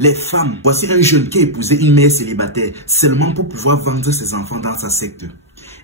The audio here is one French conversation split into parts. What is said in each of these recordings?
Les femmes, voici un jeune qui a épousé une mère célibataire seulement pour pouvoir vendre ses enfants dans sa secte.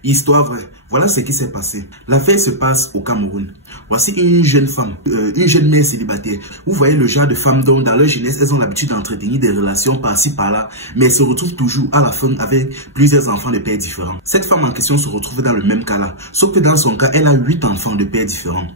Histoire vraie, voilà ce qui s'est passé. L'affaire se passe au Cameroun. Voici une jeune femme, une jeune mère célibataire. Vous voyez le genre de femmes dont dans leur jeunesse, elles ont l'habitude d'entretenir des relations par-ci par-là, mais elles se retrouvent toujours à la fin avec plusieurs enfants de pères différents. Cette femme en question se retrouve dans le même cas là, sauf que dans son cas, elle a 8 enfants de pères différents.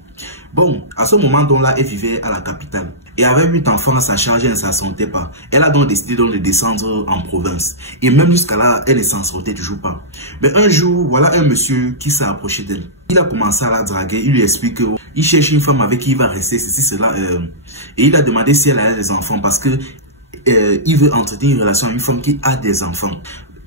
Bon, à ce moment donc là, elle vivait à la capitale. Et avec 8 enfants à sa charge, elle ne s'en sortait pas. Elle a donc décidé de descendre en province. Et même jusqu'à là, elle ne s'en sortait toujours pas. Mais un jour, voilà un monsieur qui s'est approché d'elle. Il a commencé à la draguer. Il lui explique qu'il cherche une femme avec qui il va rester, ceci, cela. Et il a demandé si elle a des enfants parce que il veut entretenir une relation avec une femme qui a des enfants.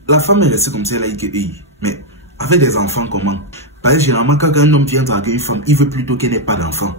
La femme est restée comme ça, elle a dit que, mais avec des enfants comment? Parce que généralement, quand un homme vient draguer une femme, il veut plutôt qu'elle n'ait pas d'enfants.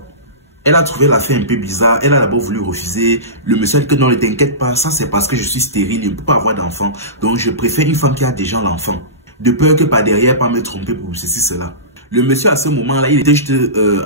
Elle a trouvé l'affaire un peu bizarre, elle a d'abord voulu refuser. Le monsieur a dit que non, ne t'inquiète pas, ça c'est parce que je suis stérile, je ne peux pas avoir d'enfant. Donc je préfère une femme qui a déjà l'enfant. De peur que par derrière, pas me tromper pour ceci, cela. Le monsieur à ce moment-là, il était juste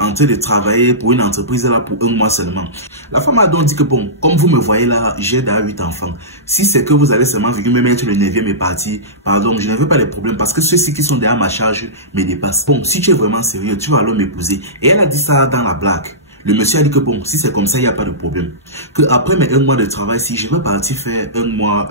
en train de travailler pour une entreprise là pour 1 mois seulement. La femme a donc dit que bon, comme vous me voyez là, j'ai déjà 8 enfants. Si c'est que vous allez seulement venir me mettre le 9e et parti, pardon, je ne veux pas les problèmes parce que ceux-ci qui sont derrière ma charge me dépassent. Bon, si tu es vraiment sérieux, tu vas alors m'épouser. Et elle a dit ça dans la blague. Le monsieur a dit que bon, si c'est comme ça, il n'y a pas de problème. Que après mes 1 mois de travail, si je vais partir faire 1 mois,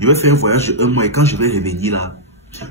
je vais faire un voyage de 1 mois et quand je vais revenir là,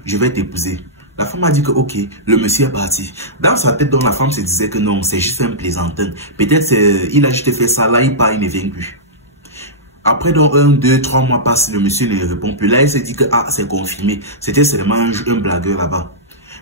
je vais t'épouser. La femme a dit que ok, le monsieur est parti. Dans sa tête, donc la femme se disait que non, c'est juste un plaisantin. Peut-être il a juste fait ça, là il part, il ne vient plus. Après donc 1, 2, 3 mois passent, le monsieur ne répond plus. Là il s'est dit que ah, c'est confirmé. C'était seulement un blagueur là-bas.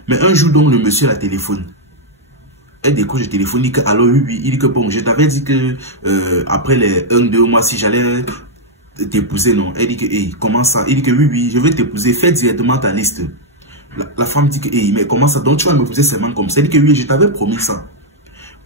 Mais un jour donc le monsieur la téléphone. Elle décroche le téléphone, il dit que alors oui, il dit que bon, je t'avais dit que après les 1, 2 mois, si j'allais t'épouser, non. Elle dit que comment ça? Il dit que oui, je vais t'épouser, fais directement ta liste. La femme dit que mais comment ça? Donc tu vas m'épouser seulement comme ça. Elle dit que oui, je t'avais promis ça.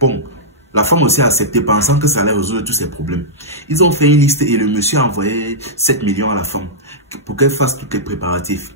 Bon, la femme aussi a accepté pensant que ça allait résoudre tous ses problèmes. Ils ont fait une liste et le monsieur a envoyé 7 millions à la femme pour qu'elle fasse tous les préparatifs.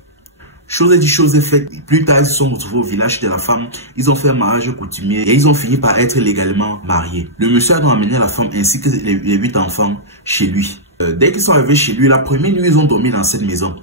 Chose dit, chose faite. Plus tard, ils se sont retrouvés au village de la femme. Ils ont fait un mariage coutumier et ils ont fini par être légalement mariés. Le monsieur a donc amené la femme ainsi que les 8 enfants chez lui. Dès qu'ils sont arrivés chez lui, la première nuit, ils ont dormi dans cette maison.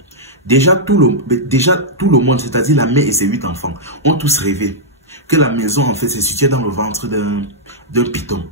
Déjà tout le monde, c'est-à-dire la mère et ses 8 enfants, ont tous rêvé que la maison, en fait, se situait dans le ventre d'un python.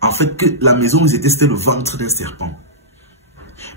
En fait, que la maison où ils étaient, c'était le ventre d'un serpent.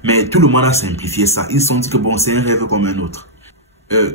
Mais tout le monde a simplifié ça. Ils se sont dit que bon, c'est un rêve comme un autre.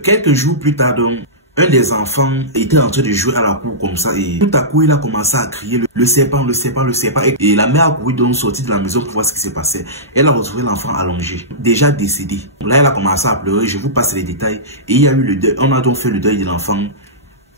Quelques jours plus tard, donc, un des enfants était en train de jouer à la cour comme ça et tout à coup il a commencé à crier le serpent, le serpent, le serpent. Et la mère a couru donc sortie de la maison pour voir ce qui s'est passé. Elle a retrouvé l'enfant allongé, déjà décédé. Là elle a commencé à pleurer, je vous passe les détails. Et il y a eu le deuil, on a donc fait le deuil de l'enfant.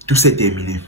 Tout s'est terminé.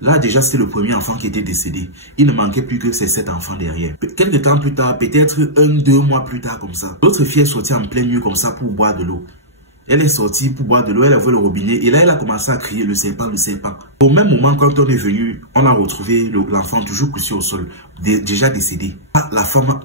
Là déjà c'était le premier enfant qui était décédé. Il ne manquait plus que ces 7 enfants derrière. Quelques temps plus tard, peut-être 1, 2 mois plus tard comme ça, l'autre fille est sortie en pleine nuit comme ça pour boire de l'eau. Elle est sortie pour boire de l'eau, elle a ouvert le robinet et là elle a commencé à crier le serpent, le serpent. Au même moment quand on est venu, on a retrouvé l'enfant toujours couché au sol, déjà décédé. La femme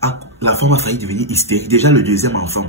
a failli devenir hystérique, déjà le 2e enfant.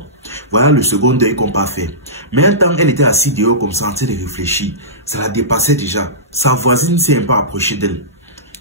Voilà le second deuil qu'on peut faire. Mais un temps elle était assise dehors comme ça en train de réfléchir. Ça la dépassait déjà. Sa voisine s'est un peu approchée d'elle.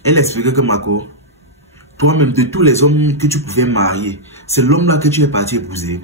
Elle expliquait que Mako, toi-même de tous les hommes que tu pouvais marier, c'est l'homme là que tu es parti épouser.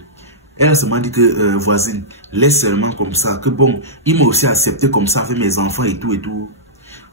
Elle a seulement dit que, voisine, laisse seulement comme ça, que bon, il m'a aussi accepté comme ça avec mes enfants et tout et tout.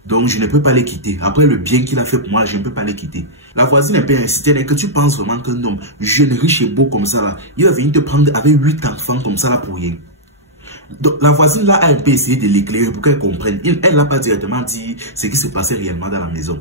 Donc, je ne peux pas les quitter. Après le bien qu'il a fait pour moi, je ne peux pas les quitter. La voisine a bien insisté, elle, que tu penses vraiment qu'un homme jeune, riche et beau comme ça, là, il va venir te prendre avec 8 enfants comme ça, là, pour rien. Donc, la voisine, là, a un peu essayé de l'éclairer pour qu'elle comprenne. Elle n'a pas directement dit ce qui se passait réellement dans la maison.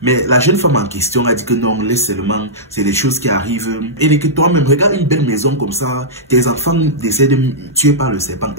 Mais la jeune femme en question a dit que non, laisse seulement, c'est les choses qui arrivent. Et que toi-même, regarde une belle maison comme ça, tes enfants décèdent tués par le serpent.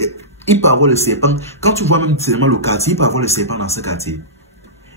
Il peut avoir le serpent, quand tu vois même seulement le quartier, il peut avoir le serpent dans ce quartier.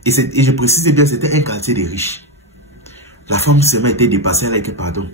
Et je précise bien, c'était un quartier des riches. La femme seulement était dépassée, elle a dit pardon.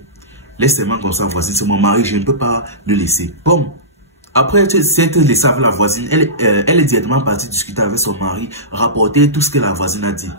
Laisse seulement comme ça, voisine, c'est mon mari, je ne peux pas le laisser. Bon. Après s'être laissée avec la voisine, elle est directement partie discuter avec son mari, rapporter tout ce que la voisine a dit.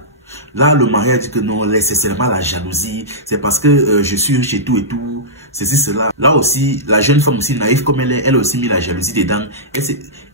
Là, le mari a dit que non, c'est seulement la jalousie. C'est parce que je suis riche et tout. Ceci, cela. Là aussi, la jeune femme aussi naïve comme elle a aussi mis la jalousie dedans.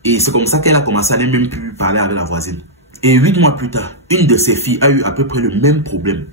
Et c'est comme ça qu'elle a commencé à ne même plus parler avec la voisine. Et 8 mois plus tard, une de ses filles a eu à peu près le même problème.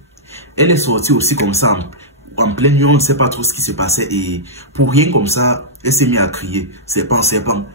Elle est sortie aussi comme ça, en pleine nuit, on ne sait pas trop ce qui se passait. Et pour rien comme ça, elle s'est mise à crier. Serpent, serpent.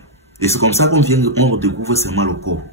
Et c'est comme ça on redécouvre seulement le corps.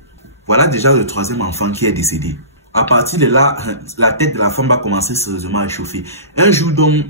Voilà déjà le troisième enfant qui est décédé. À partir de là, la tête de la femme va commencer sérieusement à chauffer. Un jour donc,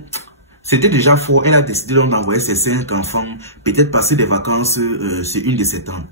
c'était déjà fort. Elle a décidé d'envoyer ses 5 enfants, peut-être passer des vacances sur une de ses tantes.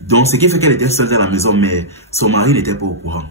Donc, ce qui fait qu'elle était seule dans la maison, mais son mari n'était pas au courant.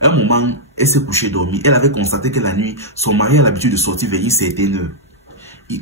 À un moment, elle s'est couchée dormir. Elle avait constaté que la nuit, son mari a l'habitude de sortir vers une certaine heure.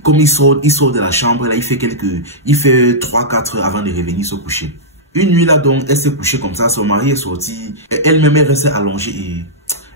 Comme il sort de la chambre, là, il fait 3-4 heures avant de revenir se coucher. Une nuit là donc, elle s'est couchée comme ça, son mari est sorti, elle-même est restée allongée et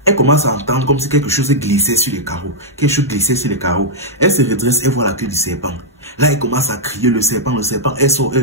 elle commence à entendre comme si quelque chose glissait sur les carreaux. Quelque chose glissait sur les carreaux. Elle se redresse et voit la queue du serpent. Là, elle commence à crier le serpent, elle sort,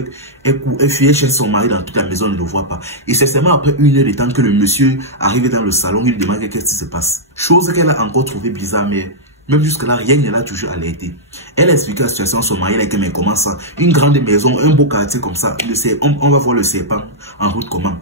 elle court, elle fuit, elle cherche son mari dans toute la maison, elle ne le voit pas. Et c'est seulement après 1 heure de temps que le monsieur arrive dans le salon, il lui demande qu'est-ce qui se passe. Chose qu'elle a encore trouvé bizarre, mais même jusque-là, rien ne l'a toujours alerté. Elle a expliqué la situation à son mari, là, que mais comment ça? Une grande maison, un beau quartier comme ça, on va voir le serpent en route comment?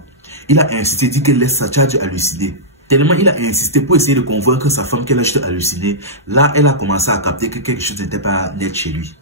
Il a insisté, dit qu'elle laisse sa charge halluciner. Tellement il a insisté pour essayer de convaincre sa femme qu'elle a juste halluciné. Là, elle a commencé à capter que quelque chose n'était pas net chez lui.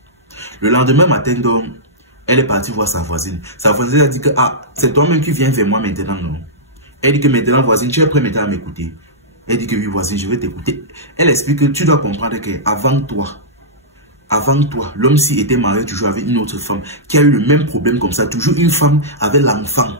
Le lendemain matin, donc, elle est partie voir sa voisine. Sa voisine a dit que, ah, c'est toi-même qui viens vers moi maintenant, non? Elle dit que maintenant, voisine, tu es prêt maintenant à m'écouter? Elle dit que oui, voisine, je vais t'écouter. Elle explique que tu dois comprendre qu'avant toi, l'homme-ci était marié toujours avec une autre femme qui a eu le même problème comme ça. Toujours une femme avec l'enfant.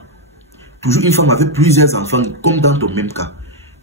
Toujours une femme avec plusieurs enfants, comme dans ton même cas.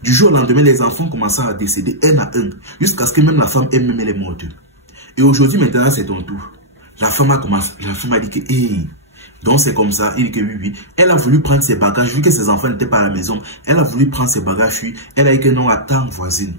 Du jour au lendemain, les enfants commençaient à décéder un à un, jusqu'à ce que même la femme elle-même elle est morte. Et aujourd'hui, maintenant, c'est ton tour. La femme a dit que, hey. Donc c'est comme ça, il dit que oui. Elle a voulu prendre ses bagages, vu que ses enfants n'étaient pas à la maison. Elle a voulu prendre ses bagages, elle a dit que non, attends, voisine.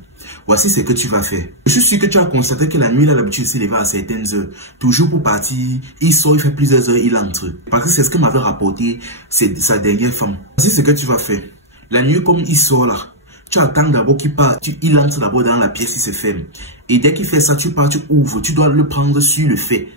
Voici ce que tu vas faire. Je suis sûr que tu as constaté que la nuit, il a l'habitude de se lever à certaines heures. Toujours pour partir, il sort, il fait plusieurs heures, il entre. Parce que c'est ce que m'avait rapporté sa dernière femme. Voici ce que tu vas faire. La nuit, comme il sort là, tu attends d'abord qu'il parte, il entre d'abord dans la pièce, il se ferme. Et dès qu'il fait ça, tu pars, tu ouvres, tu dois le prendre sur le fait.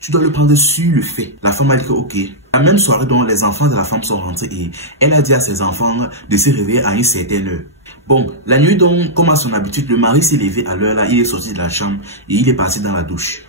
Tu dois le prendre sur le fait. La femme a dit que ok. La même soirée dont les enfants de la femme sont rentrés et elle a dit à ses enfants de se réveiller à une certaine heure. Bon, la nuit donc, comme à son habitude, le mari s'est levé à l'heure là, il est sorti de la chambre et il est parti dans la douche.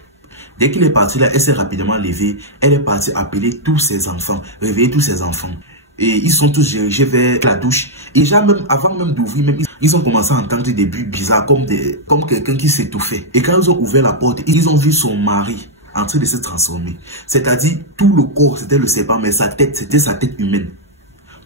Dès qu'il est parti là, elle s'est rapidement levée, elle est partie appeler tous ses enfants, réveiller tous ses enfants. Et ils sont tous dirigés vers la douche. Et déjà même, avant même d'ouvrir, ils ont commencé à entendre des bruits bizarres comme quelqu'un qui s'étouffait. Et quand ils ont ouvert la porte, ils ont vu son mari en train de se transformer. C'est-à-dire, tout le corps, c'était le serpent, mais sa tête, c'était sa tête humaine.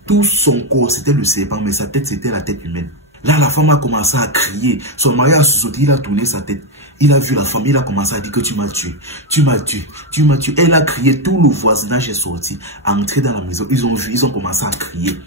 Tout son corps, c'était le serpent, mais sa tête, c'était la tête humaine. Là, la femme a commencé à crier. Son mari a sauté, il a tourné sa tête. Il a vu la femme, il a commencé à dire que tu m'as tué. Tu m'as tué. Tu m'as tué. Elle a crié, tout le voisinage est sorti. Entré dans la maison, ils ont vu, ils ont commencé à crier.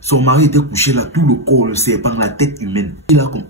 Son mari était couché là, tout le corps, le serpent, la tête humaine.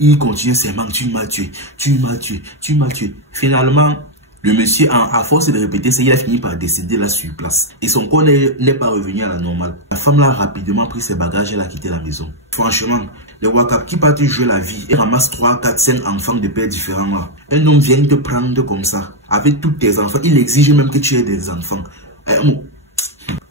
Il continue seulement, tu m'as tué. Tu m'as tué. Tu m'as tué. Finalement, le monsieur, à force de répéter ça, il a fini par décéder là sur place. Et son corps n'est pas revenu à la normale. La femme là a rapidement pris ses bagages et elle a quitté la maison. Franchement, les Wakap qui partent jouer la vie et ramassent 3, 4, 5 enfants de pères différents là. Un homme vient te prendre comme ça, avec tous tes enfants. Il exige même que tu aies des enfants.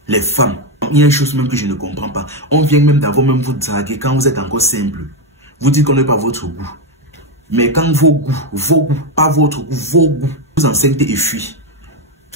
Les femmes, il y a une chose même que je ne comprends pas. On vient même d'avoir même vous draguer quand vous êtes encore simple. Vous dites qu'on n'est pas votre goût. Mais quand vos goûts, pas votre goût, vos goûts, vous enseignez et fuient.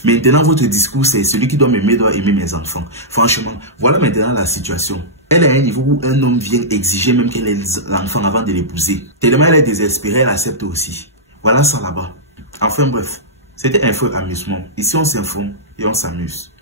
Maintenant, votre discours, c'est celui qui doit m'aimer, doit aimer mes enfants. Franchement, voilà maintenant la situation. Elle est à un niveau où un homme vient exiger même qu'elle ait l'enfant avant de l'épouser. Tellement elle est désespérée, elle accepte aussi. Voilà ça là-bas. Enfin bref, c'était un feu amusement. Ici, on s'informe et on s'amuse.